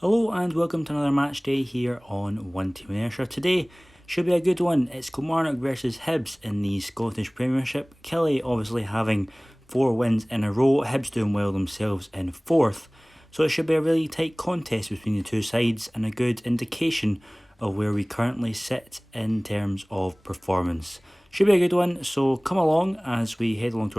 Hello and welcome to another match day here on One Team Inertia. Today should be a good one. It's Kilmarnock versus Hibs in the Scottish Premiership. KILLIE obviously having 4 wins in a row. Hibs doing well themselves in 4th. So it should be a really tight contest between the two sides and a good indication of where we currently sit in terms of performance. Should be a good one, so come along as we head along to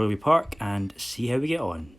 Rugby Park and see how we get on.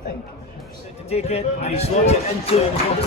Thank you. Take it and he slots it into the bottom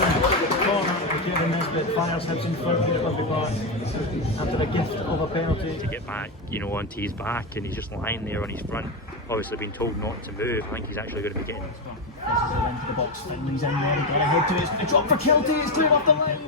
corner. Kevin Nisbet fires Hibs in front here at Rugby Park after a gift of a penalty. To get back, onto his back, and he's just lying there on his front. Obviously been told not to move. I think he's actually going to be getting. This is it into the box. Finley's in there. He got ahead to it. A drop for Kiltie. He's cleared off the line.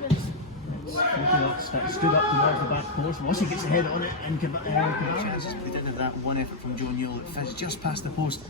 Stood up towards the back post. Rossi gets the head on it, and Cabana. We did have that one effort from John Yule. It fizzed just past the post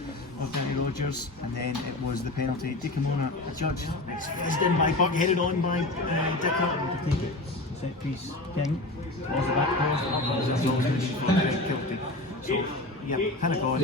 of Danny Rogers, and then it was the penalty. Dickamona, a judge. It's fizzed in by Buck, headed on by Dick Hutton to take it. Set piece. King towards the back post. Kiltie. So, yeah, panic on.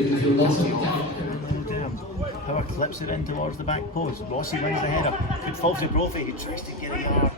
Power clips it in towards the back post. Rossi wins the header. Good falls to Brophy. He tries to get it hard.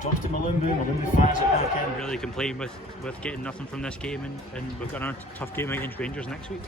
Drops to Malumbu. Malumbu fires it back in. Really complain with getting nothing from this game, and we've got another tough game against Rangers next week.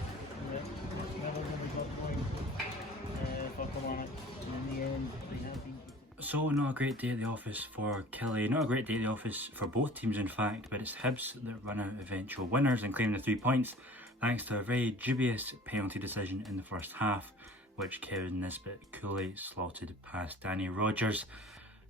So not a great day at the office for KILLIE, not a great day at the office for both teams in fact, but it's Hibs that run out eventual winners and claim the 3 points thanks to a very dubious penalty decision in the first half, which Kevin Nisbet coolly slotted past Danny Rogers.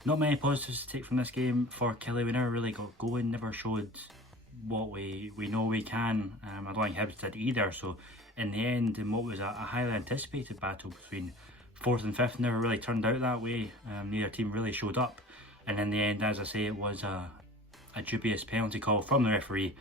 Not many positives to take from this game for KILLIE. We never really got going, never showed what we know we can. I don't think Hibs did either, so in the end, in what was a highly anticipated battle between 4th and 5th, never really turned out that way. Neither team really showed up, and in the end, as I say, it was a dubious penalty call from the referee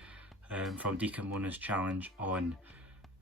from Dickamona's challenge on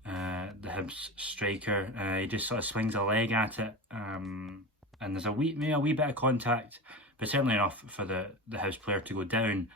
the Hibs striker. He just sort of swings a leg at it, and there's a wee bit of contact, but certainly enough for the Hibs player to go down,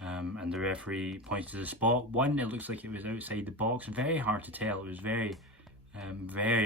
and the referee points to the spot. One, it looks like it was outside the box. Very hard to tell. It was very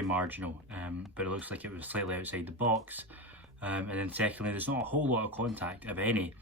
marginal, but it looks like it was slightly outside the box. And then secondly, there's not a whole lot of contact, if any,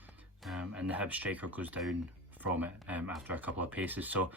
and the Hibs striker goes down from it after a couple of paces. So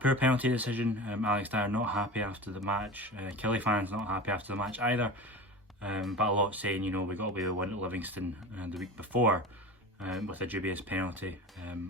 poor penalty decision. Alex Dyer not happy after the match. KILLIE fans not happy after the match either. But a lot saying, we got away with one at Livingston the week before with a dubious penalty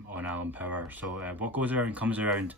on Alan Power. So what goes around comes around.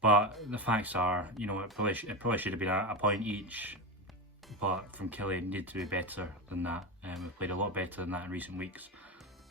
But the facts are, it probably should have been a point each. But from KILLIE, it needed to be better than that. We've played a lot better than that in recent weeks.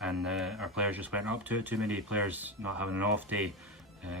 And our players just went up to it. Too many players not having an off day.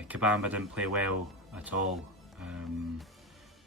Kabamba didn't play well at all.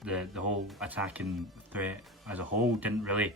The whole attacking threat as a whole didn't really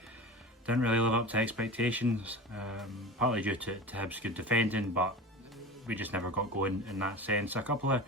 live up to expectations. Partly due to Hibs' good defending, but we just never got going in that sense. A couple of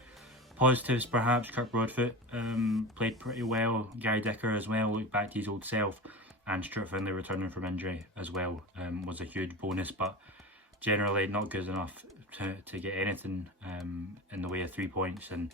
positives perhaps. Kirk Broadfoot played pretty well. Gary Dicker as well looked back to his old self, and Stuart Finlay returning from injury as well was a huge bonus, but generally not good enough to get anything in the way of 3 points, and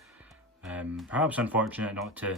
perhaps unfortunate not to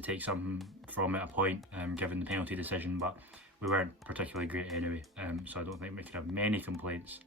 take something from it, a point, given the penalty decision, but we weren't particularly great anyway, so I don't think we could have many complaints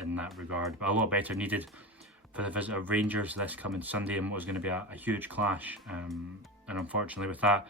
in that regard, but a lot better needed for the visit of Rangers this coming Sunday and what was going to be a huge clash, and unfortunately with that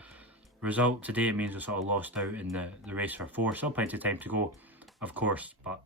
result today, it means we sort of lost out in the race for 4. Still plenty of time to go, of course, but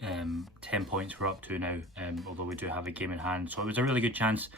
10 points we're up to now, although we do have a game in hand. So it was a really good chance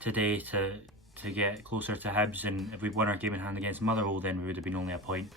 today to get closer to Hibs, and if we'd won our game in hand against Motherwell, then we would have been only a point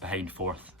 behind 4th,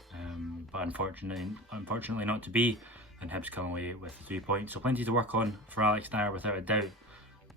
but unfortunately not to be, and Hibs come away with 3 points. So plenty to work on for Alex Dyer without a doubt,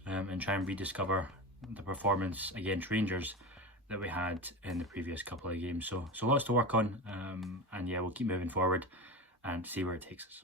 and try and rediscover the performance against Rangers that we had in the previous couple of games. So lots to work on, and yeah, we'll keep moving forward and see where it takes us.